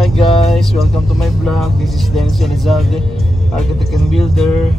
Hi guys, welcome to my vlog. This is Dennis Elizalde, architect and builder.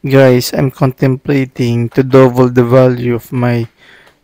Guys, I'm contemplating to double the value of my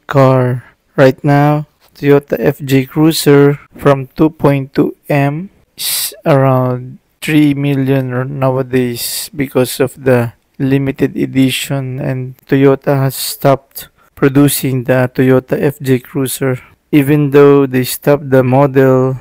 car. Right now, Toyota FJ Cruiser from 2.2M is around 3 million nowadays because of the limited edition, and Toyota has stopped producing the Toyota FJ Cruiser. Even though they stopped the model,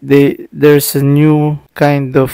there's a new kind of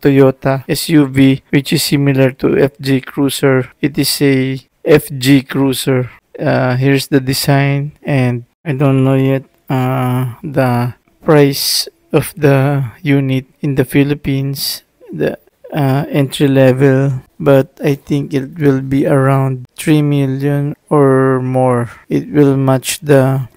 Toyota SUV which is similar to FJ Cruiser. It is a FG Cruiser. Here's the design, and I don't know yet the price of the unit in the Philippines, the entry level, but I think it will be around 3 million or more. It will match the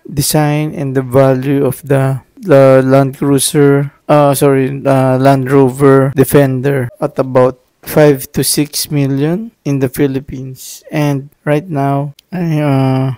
design and the value of the Land Cruiser, Land Rover Defender at about 5 to 6 million in the Philippines. And right now,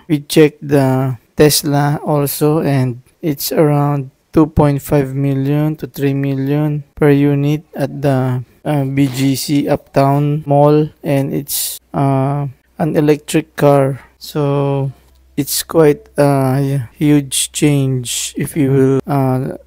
we checked the Tesla also, and it's around 2.5 million to 3 million per unit at the BGC Uptown Mall, and it's an electric car. So it's quite a huge change if you will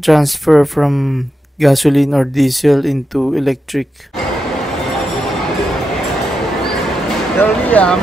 transfer from gasoline or diesel into electric. Liam.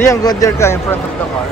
Liam, go there ka in front of the car.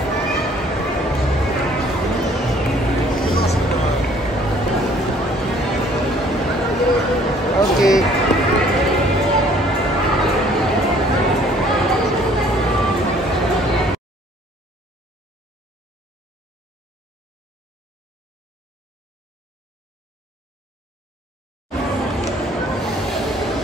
Okay.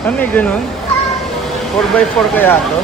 May ganun? 4x4 kaya ito?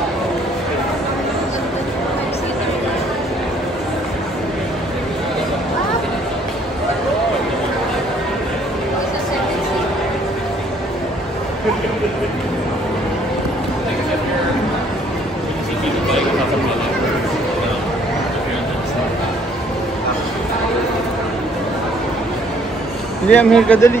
Liam, here ka dali.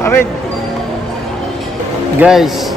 Amin. Guys,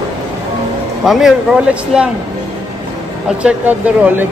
Mami, Rolex lang. I'll check out the Rolex.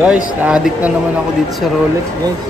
Guys, na-addict na naman ako dito sa Rolex, guys.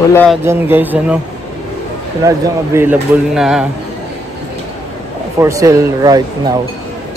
Wala dyan guys, wala dyan available na for sale right now.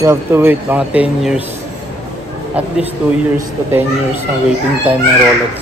You have to wait mga 10 years, at least 2 years to 10 years ang waiting time ng Rolex.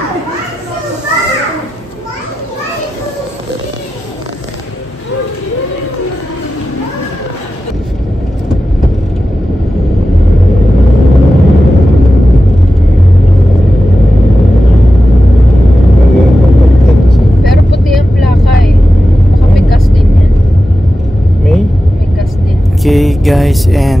Okay guys, and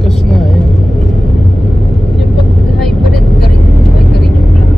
gas na yan. Yung pag hybrid garin yung black.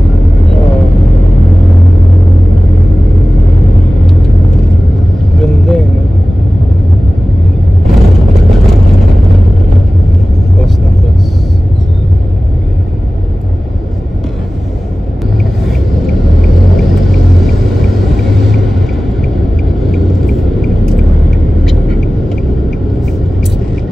Ganda.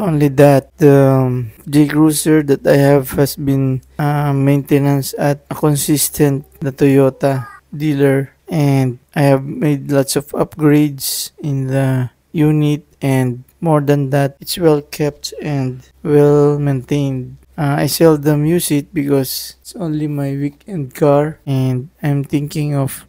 only that, the J Cruiser that I have has been maintenance at a consistent the Toyota dealer, and I have made lots of upgrades in the unit, and more than that, it's well kept and well maintained. I seldom use it because it's only my weekend car, and I'm thinking of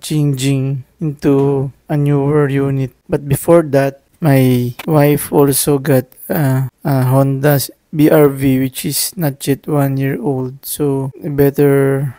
changing into a newer unit. But before that, my wife also got a Honda BRV, which is not yet 1 year old. So I better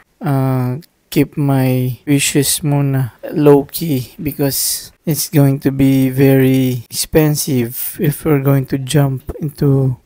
keep my wishes muna low key because it's going to be very expensive if we're going to jump into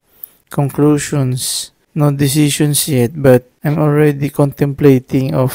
conclusions. No decisions yet, but I'm already contemplating of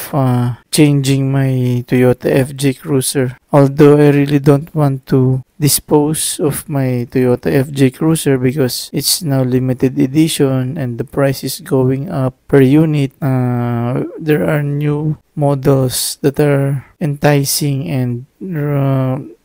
changing my Toyota FJ Cruiser. Although I really don't want to dispose of my Toyota FJ Cruiser because it's now limited edition and the price is going up per unit. There are new models that are enticing and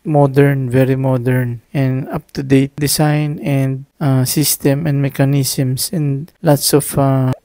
modern, very modern, and up-to-date design and system and mechanisms, and lots of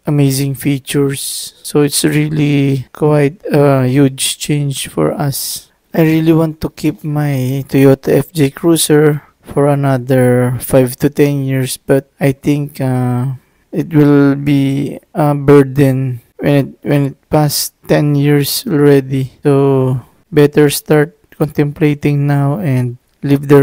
amazing features. So it's really quite a huge change for us. I really want to keep my Toyota FJ Cruiser for another 5 to 10 years, but I think it will be a burden when it passed 10 years already. So better start contemplating now and leave the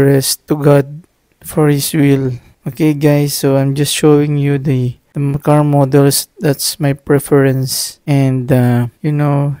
rest to God for His will. Okay, guys, so I'm just showing you the car models. That's my preference, and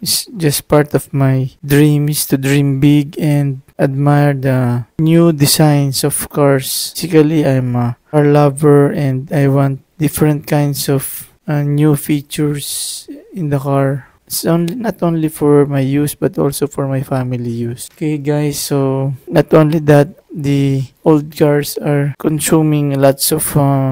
it's just part of my dream is to dream big and admire the new designs of cars. Basically, I'm a car lover, and I want different kinds of new features in the car. It's not only for my use but also for my family use. Okay, guys, so not only that, the old cars are consuming lots of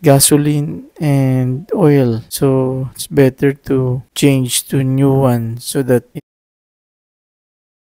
gasoline and oil, so it's better to change to new one so that it's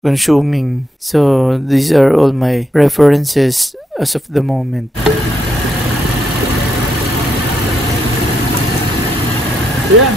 consuming. So these are all my preferences as of the moment. Yeah.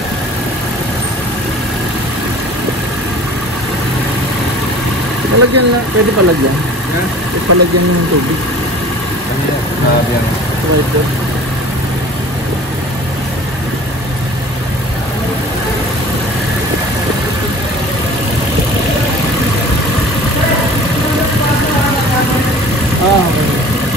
Palagyan lang, pwede palagyan. Ha? Palagyan lang ng tubig. Ano yan? Grabe yan. Strider.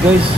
Guys,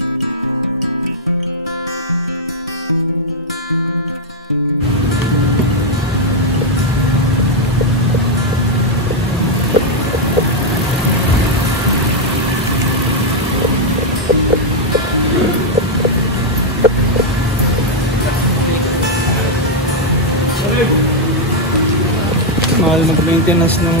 mahal mag-maintenance ng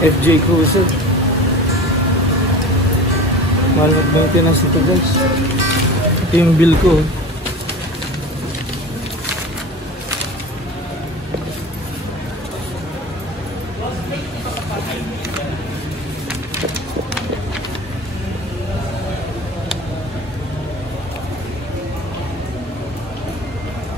FJ Cruiser. Mahal mag-maintenance nito, guys. Ito yung bill ko.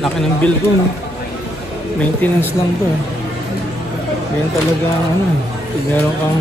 Laki ng bill ko, no? Maintenance lang to. Yan talaga, pag meron kang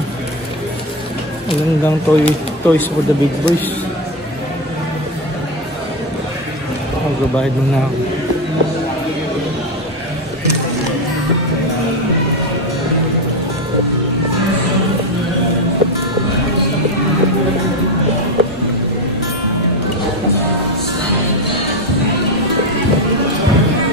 magandang toys for the big boys. Magbabayad na ako.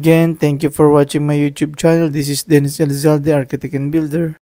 Again, thank you for watching my YouTube channel. This is Dennis Elizalde, Architect and Builder.